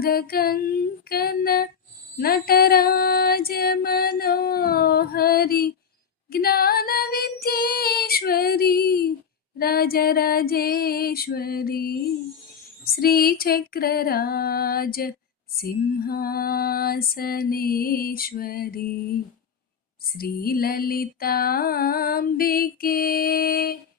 నాగకంకణ నటరాజ మనోహరి జ్ఞాన విద్యేశ్వరి రాజరాజేశ్వరి శ్రీచక్రరాజ సింహాసనేశ్వరి శ్రీలలితాంబికే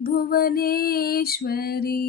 భువనేశ్వరి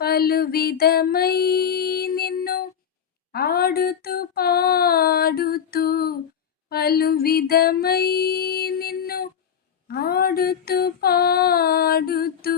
పలు విధమై నిన్ను ఆడుతూ పాడుతూ పలు విధమై నిన్ను ఆడుతూ పాడుతూ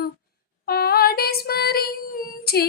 పాడి స్మరించే